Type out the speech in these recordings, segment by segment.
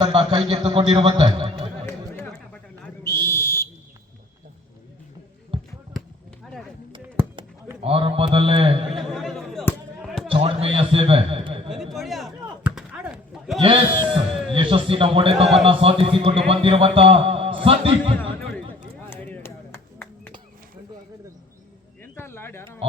ತಂಡ ಕೈಗೆತ್ತಿಕೊಂಡಿರುವಂತೆ ಆರಂಭದಲ್ಲೇ ಚಾಣ್ಮೆಯ ಸೇವೆ ಯಶಸ್ಸಿನ ಹೊಡೆತವನ್ನ ಸಾಧಿಸಿಕೊಂಡು ಬಂದಿರುವಂತಹ ಸಂದೀಪ್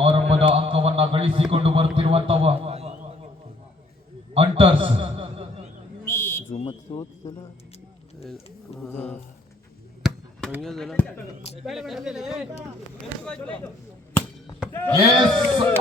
ಆರಂಭದ ಅಂಕವನ್ನ ಗಳಿಸಿಕೊಂಡು ಬರುತ್ತಿರುವಂತವ ಹಂಟರ್ಸ್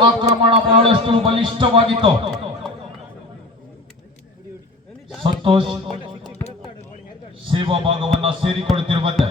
ಆಕ್ರಮಣ ಬಹಳಷ್ಟು ಬಲಿಷ್ಠವಾಗಿತ್ತು. ಸಂತೋಷ್ ಸೇವಾ ಭಾಗವನ್ನ ಸೇರಿಕೊಳ್ಳುತ್ತಿರುವಂತೆ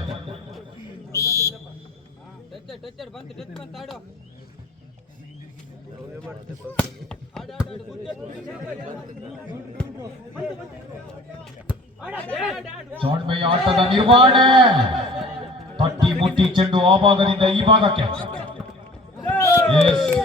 ಚಾಣ್ಮೆಯ ಆಟದ ನಿರ್ವಹಣೆ ತಟ್ಟಿ ಮುಟ್ಟಿ ಚೆಂಡು ಆ ಭಾಗದಿಂದ ಈ ಭಾಗಕ್ಕೆ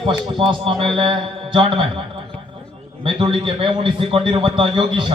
ಫಸ್ಟ್ ಪಾಸ್ ನ ಮೇಲೆ ಜಾಣ್ಮೆ ಮೆದುಳಿಗೆ ಮೇವುಣಿಸಿಕೊಂಡಿರುವಂತಹ ಯೋಗೀಶ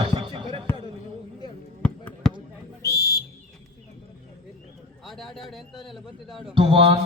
ತುವಾನ್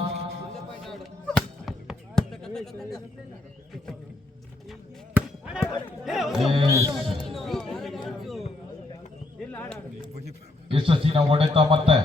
ಯಶಸ್ಸಿನ ಹೊಡೆತ ಮತ್ತೆ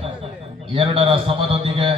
ಎರಡರ ಸಮದೊಂದಿಗೆ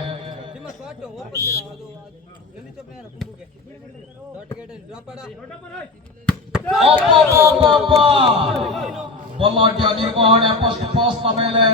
ಬಲಾಢ್ಯ ನಿರ್ವಹಣೆ ಫಸ್ಟ್ ಪಾಸ್ ನ ಮೇಲೆ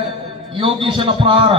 ಯೋಗೀಶನ ಪ್ರಹಾರ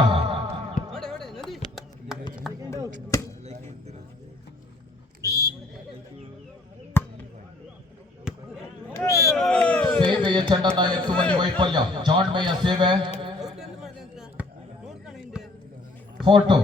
ಸೇವೆಯ ಚೆಂಡನ್ನ ಎತ್ತುವಲ್ಲಿ ವೈಫಲ್ಯ. ಜಾಣ್ಮೆಯ ಸೇವೆ ಫೋಟೋ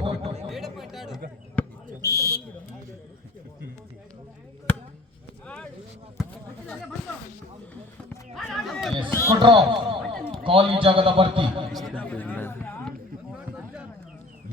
ಖಾಲಿ ಜಾಗದ ಭರ್ತಿ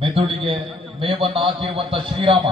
ಮೆದುಳಿಗೆ ಮೇವನ್ನು ಹಾಕಿರುವಂತ ಶ್ರೀರಾಮ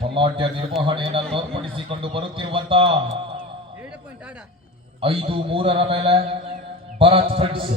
ಬಲಾಢ್ಯ ನಿರ್ವಹಣೆಯನ್ನು ತೋರ್ಪಡಿಸಿಕೊಂಡು ಬರುತ್ತಿರುವಂತ 5-3 ಮೇಲೆ ಭರತ್ ಫ್ರೆಂಡ್ಸ್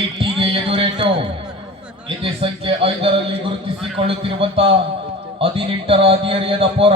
ಏಟಿಗೆ ಎದುರೇಟು. ಇದೇ ಸಂಖ್ಯೆ 5ರಲ್ಲಿ ಗುರುತಿಸಿಕೊಳ್ಳುತ್ತಿರುವಂತಹ 18ರ ಹದಿಹರೆಯದ ಪೋರ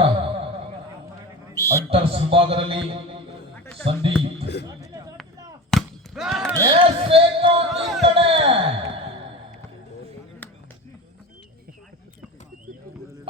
ಹಂಟರ್ಸ್ ವಿಭಾಗದಲ್ಲಿ ಸಂದೀಪ್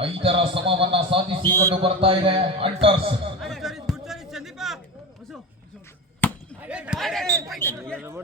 5ರ ಸಮವನ್ನ ಸಾಧಿಸಿಕೊಂಡು ಬರ್ತಾ ಇದೆ ಹಂಟರ್ಸ್.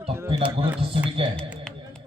ತಪ್ಪಿನ ಗುರುತಿಸುವಿಕೆ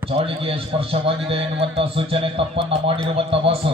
ಚಾಳಿಗೆ ಸ್ಪರ್ಶವಾಗಿದೆ ಎನ್ನುವಂತ ಸೂಚನೆ ತಪ್ಪನ್ನ ಮಾಡಿರುವಂತ ವಾಸು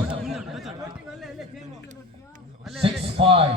6-5.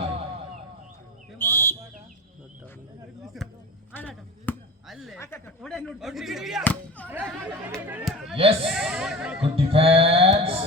Good defence.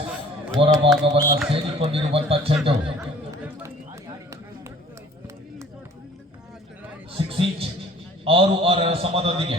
ಹೊರಭಾಗವನ್ನ ಸೇರಿಕೊಂಡಿರುವಂತ ಚೆಂಡು 6 ಇಂಚ್ 6-6ರ ಸಮದೊಂದಿಗೆ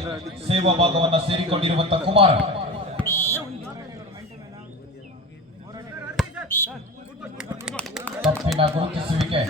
ಸೇವಾ ಭಾಗವನ್ನ ಸೇರಿಕೊಂಡಿರುವಂತ ಕುಮಾರ ತಪ್ಪಿನ ಗುರುತಿಸುವಿಕೆ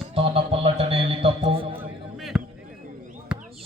ಸ್ಥಾನ ಪಲ್ಲಟನೆಯಲ್ಲಿ ತಪ್ಪು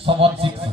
7-6.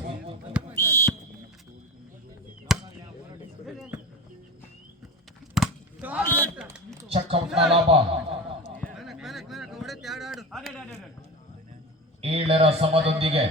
ಚೆಕ್ಔಟ್ನ ಲಾಭ 7ರ ಸಮದೊಂದಿಗೆ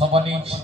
7 ಇಂಚ್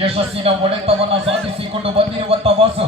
ಯಶಸ್ಸಿನ ಹೊಡೆತವನ್ನ ಸಾಧಿಸಿಕೊಂಡು ಬಂದಿರುವಂತ ವಾಸು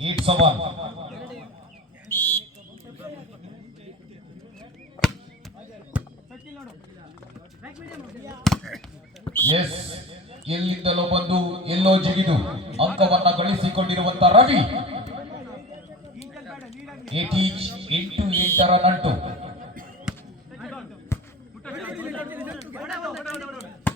8-7. ಎಲ್ಲಿಂದಲೋ ಬಂದು ಎಲ್ಲೋ ಜಿಗಿದು ಅಂಕವನ್ನ ಗಳಿಸಿಕೊಂಡಿರುವಂತ ರವಿ 8 ಇಂಚ್ 8-8ರ ನಂಟು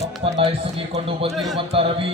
ತಪ್ಪನ್ನ ಎಸಗಿಕೊಂಡು ಬಂದಿರುವಂತ ರವಿ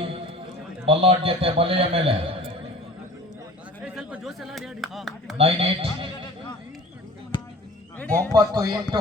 ಬಲ್ಲಾಢ್ಯತೆ ಬಲೆಯ ಮೇಲೆ 9-8 9-8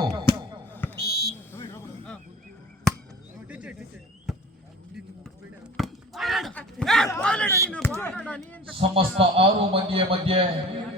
ಸಮಸ್ತ 6 ಮಂದಿಯ ಮಧ್ಯೆ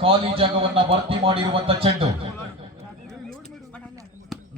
ಖಾಲಿ ಜಾಗವನ್ನ ಭರ್ತಿ ಮಾಡಿರುವಂತ ಚೆಂಡು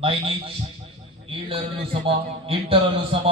9 ಈಚ್ 7ರಲ್ಲೂ ಸಮ 8ರಲ್ಲೂ ಸಮ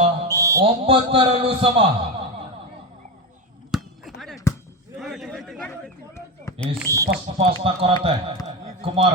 9ರಲ್ಲೂ ಸಮ ಸ್ಪಷ್ಟ ಪಾಸ್ನ ಕೊರತೆ ಕುಮಾರ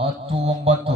10-9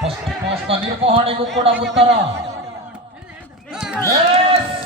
ಫಸ್ಟ್ ಪಾಸ್ನ ನಿರ್ವಹಣೆಗೂ ಕೂಡ ಉತ್ತರ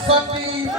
ಸಂದೀಪ್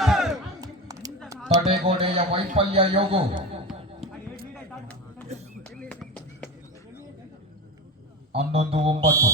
ತಡೆಗೋಡೆಯ ವೈಫಲ್ಯ ಯೋಗು 11-9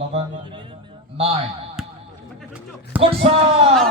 11-9 ಗುಡ್ ಸಾರ್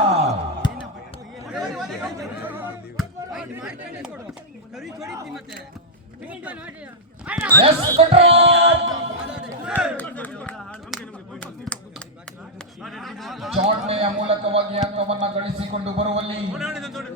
ಎಸ್ ಜೋಡಣೆಯ ಮೂಲಕವಾಗಿ ಅಂಕವನ್ನ ಗಳಿಸಿಕೊಂಡು ಬರುವಲ್ಲಿ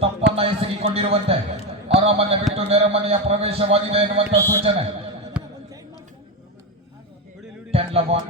ತಪ್ಪನ್ನ ಎಸಗಿಕೊಂಡಿರುವಂತೆ ಅರಮನೆ ಬಿಟ್ಟು ನೆರೆಮನೆಯ ಪ್ರವೇಶವಾಗಿದೆ ಎನ್ನುವಂತ ಸೂಚನೆ 10-11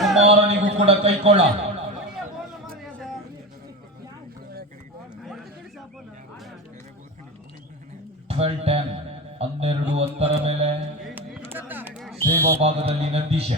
ಕುಮಾರನಿಗೂ ಕೂಡ ಕೈಕೊಳ್ಳ 12-10 12-10 ಮೇಲೆ ಸೇವಾ ಭಾಗದಲ್ಲಿ ನಂದೀಶ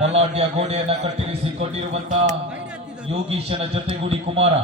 ಬಲ್ಲಾಢ್ಯ ಗೋಡೆಯನ್ನ ಕಟ್ಟಿರಿಸಿಕೊಂಡಿರುವಂತ ಯೋಗೀಶನ ಜೊತೆಗೂಡಿ ಕುಮಾರ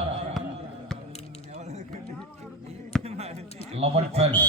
11-12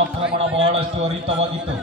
ಆಕ್ರಮಣ ಬಹಳಷ್ಟು ಹರಿತವಾಗಿತ್ತು.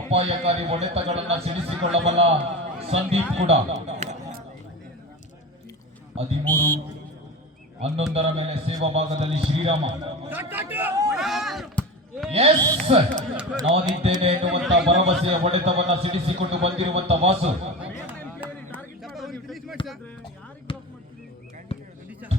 ಅಪಾಯಕಾರಿ ಹೊಡೆತಗಳನ್ನು ಸಿಡಿಸಿಕೊಳ್ಳಬಲ್ಲ ಸಂದೀಪ್ ಕೂಡ 13-11 ಮೇಲೆ ಸೇವಾ ಭಾಗದಲ್ಲಿ ಶ್ರೀರಾಮ ಎಸ್ ನಾನಿದ್ದೇನೆ ಎನ್ನುವಂತ ಭರವಸೆಯ ಹೊಡೆತವನ್ನ ಸಿಡಿಸಿಕೊಂಡು ಬಂದಿರುವಂತ ವಾಸು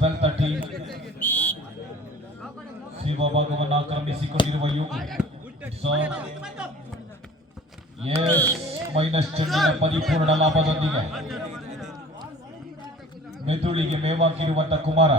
12-13 ಸೇವಾ ಭಾಗವನ್ನು ಆಕ್ರಮಿಸಿಕೊಂಡಿರುವ ಯೋಗಿ ಮೈನಸ್ ಚೆಂಡಿನ ಪರಿಪೂರ್ಣ ಲಾಭದೊಂದಿಗೆ ಮೆದುಳಿಗೆ ಮೇವಾಕಿರುವಂತ ಕುಮಾರ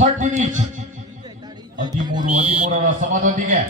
13-13ರ ಸಮದೊಂದಿಗೆ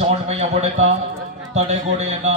ಚೌಂಡ್ಮಯ್ಯ ಹೊಡೆತ ತಡೆಗೋಡೆಯನ್ನ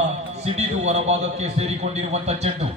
ಸಿಡಿದು ಹೊರಭಾಗಕ್ಕೆ ಸೇರಿಕೊಂಡಿರುವಂತ ಚೆಂಡು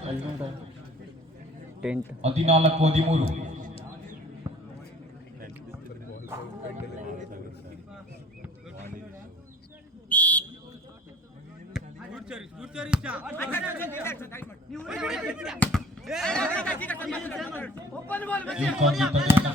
14-13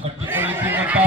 ಕಟ್ಟಿಕೊಳ್ಳುತ್ತಿರುವಂತ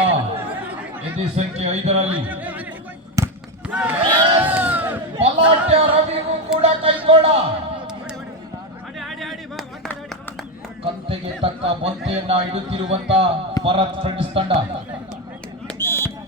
ಎದೆ ಸಂಖ್ಯೆ 5ರಲ್ಲಿ ಬಲ್ಲಾಢ್ಯ ರವಿಗೂ ಕೂಡ ಕೈಗೋಳ ಕಂತೆಗೆ ತಕ್ಕ ಮೊಂತೆಯನ್ನ ಇಡುತ್ತಿರುವಂತ ಭರತ್ ಫ್ರೆಂಡ್ಸ್ ತಂಡ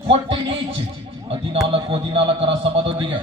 14 14-14ರ ಸಮದೊಂದಿಗೆ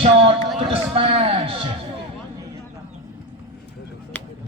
ಶಾಟ್ ಸ್ಮ್ಯಾಶ್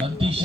ನಂದೀಶ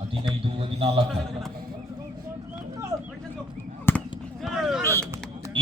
15-14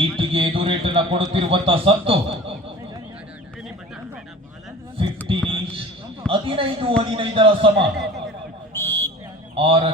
ಈಟಿಗೆ ಎದುರೇಟನ್ನ ಕೊಡುತ್ತಿರುವಂತ ಸತ್ತು 15-15ರ ಸಮ 6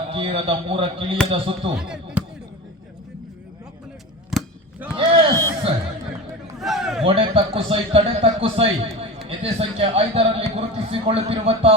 3 ಕಿಳಿಯದ ಸುತ್ತು ಹೊಡೆತ ಕುಸೈ ತಡೆತ ಕುಸೈ ಎದೆ ಸಂಖ್ಯೆ 5ರಲ್ಲಿ ಗುರುತಿಸಿಕೊಳ್ಳುತ್ತಿರುವಂತ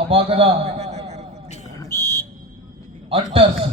ಆ ಭಾಗದ ಅಂಟರ್ಸ್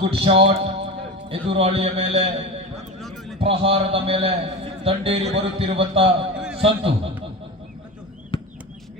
ಗುಡ್ ಶಾಟ್, ಎದುರಾಳಿಯ ಮೇಲೆ ಪ್ರಹಾರದ ಮೇಲೆ ದಂಡೇರಿ ಬರುತ್ತಿರುವಂತ ಸಂತು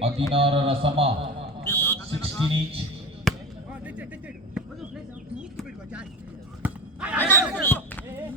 16ರ ಸಮ 16 ಇಂಚ್.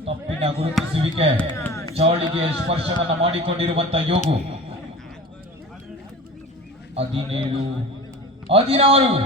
ತಪ್ಪಿನ ಗುರುತಿಸುವಿಕೆ, ಚಾಳಿಗೆ ಸ್ಪರ್ಶವನ್ನ ಮಾಡಿಕೊಂಡಿರುವಂತ ಯೋಗು. 17 16.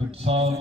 Good serve.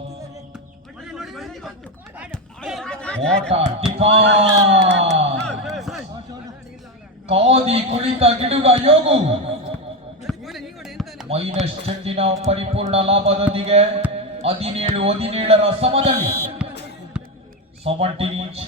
What a defense. ಕಾದಿ ಕುಳಿತ ಗಿಡುಗ ಯೋಗು ಮೈನಸ್ ಚೆಂಡಿನ ಪರಿಪೂರ್ಣ ಲಾಭದೊಂದಿಗೆ 17-17ರ ಸಮದಲ್ಲಿ 17 ಇಂಚ್.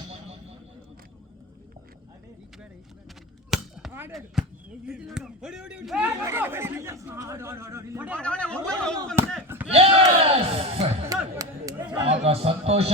ಆಗ ಸಂತೋಷ,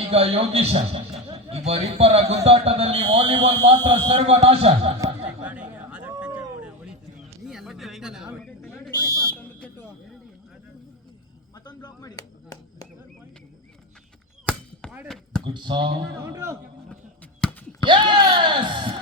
ಈಗ ಯೋಗೀಶ. ಇವರಿಬ್ಬರ ಗುದ್ದಾಟದಲ್ಲಿ ವಾಲಿಬಾಲ್ ಮಾತ್ರ ಸರ್ವನಾಶ. Good song.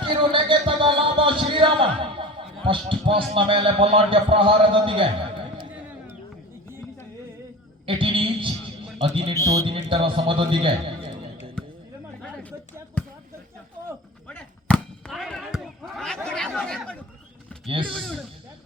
ಕಿರು ನೆಗೆತದ ಲಾಭ ಶ್ರೀರಾಮ. ಫಸ್ಟ್ ಪಾಸ್ ನ ಮೇಲೆ ಬಲಾಢ್ಯ ಪ್ರಹಾರದೊಂದಿಗೆ 18 ಇಂಚ್. 18-18ರ ಸಮದೊಂದಿಗೆ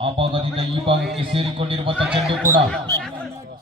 ಆ ಭಾಗದಿಂದ ಈ ಭಾಗಕ್ಕೆ ಸೇರಿಕೊಂಡಿರುವಂತಹ ಚೆಂಡು ಕೂಡ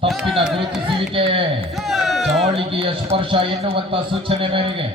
ತಪ್ಪಿನ ಗುರುತಿಸುವಿಕೆ, ಚಾಳಿಗೆಯ ಸ್ಪರ್ಶ ಎನ್ನುವಂತ ಸೂಚನೆ ಮೇರೆಗೆ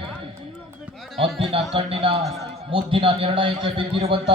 ಹದ್ದಿನ ಕಣ್ಣಿನ ಮುದ್ದಿನ ನಿರ್ಣಯಕ್ಕೆ ಬಿದ್ದಿರುವಂತ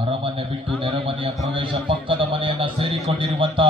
ಅರಮನೆ ಬಿಟ್ಟು ನೆರೆಮನೆಯ ಪ್ರವೇಶ, ಪಕ್ಕದ ಮನೆಯನ್ನ ಸೇರಿಕೊಂಡಿರುವಂತ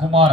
ಕುಮಾರ.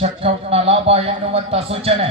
ಚೆಕ್ಔಟ್ ನ ಲಾಭ ಎನ್ನುವಂತ ಸೂಚನೆ.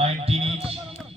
19 ಇಂಚ್.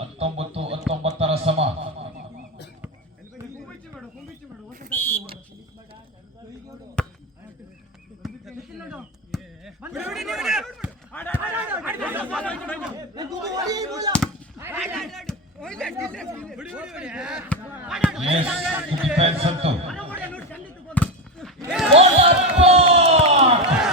19-19ರ ಸಮ.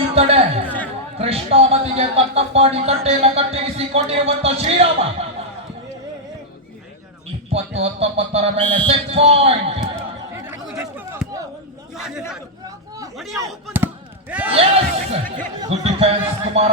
ಈ ತಡೆ ಕೃಷ್ಣಾ ನದಿಗೆ ಕಟ್ಟಪ್ಪಾಡಿ ಕಟ್ಟೆಯನ್ನು ಕಟ್ಟಿರಿಸಿಕೊಂಡಿರುವಂತ ಶ್ರೀರಾಮ 20-19ರ ಮೇಲೆ 6 ಪಾಯಿಂಟ್. Good defence Kumar.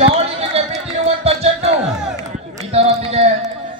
ಚಾಳಿಗೆ ಬಿದ್ದಿರುವಂತ ಚೆಂಡು. ಇದರೊಂದಿಗೆ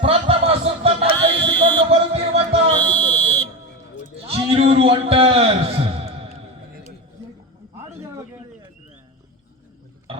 ಪ್ರಥಮ ಸುತ್ತನ್ನು ಜಯಿಸಿಕೊಂಡು ಬರುತ್ತಿರುವಂತ ಶಿರೂರು ಅಂಟರ್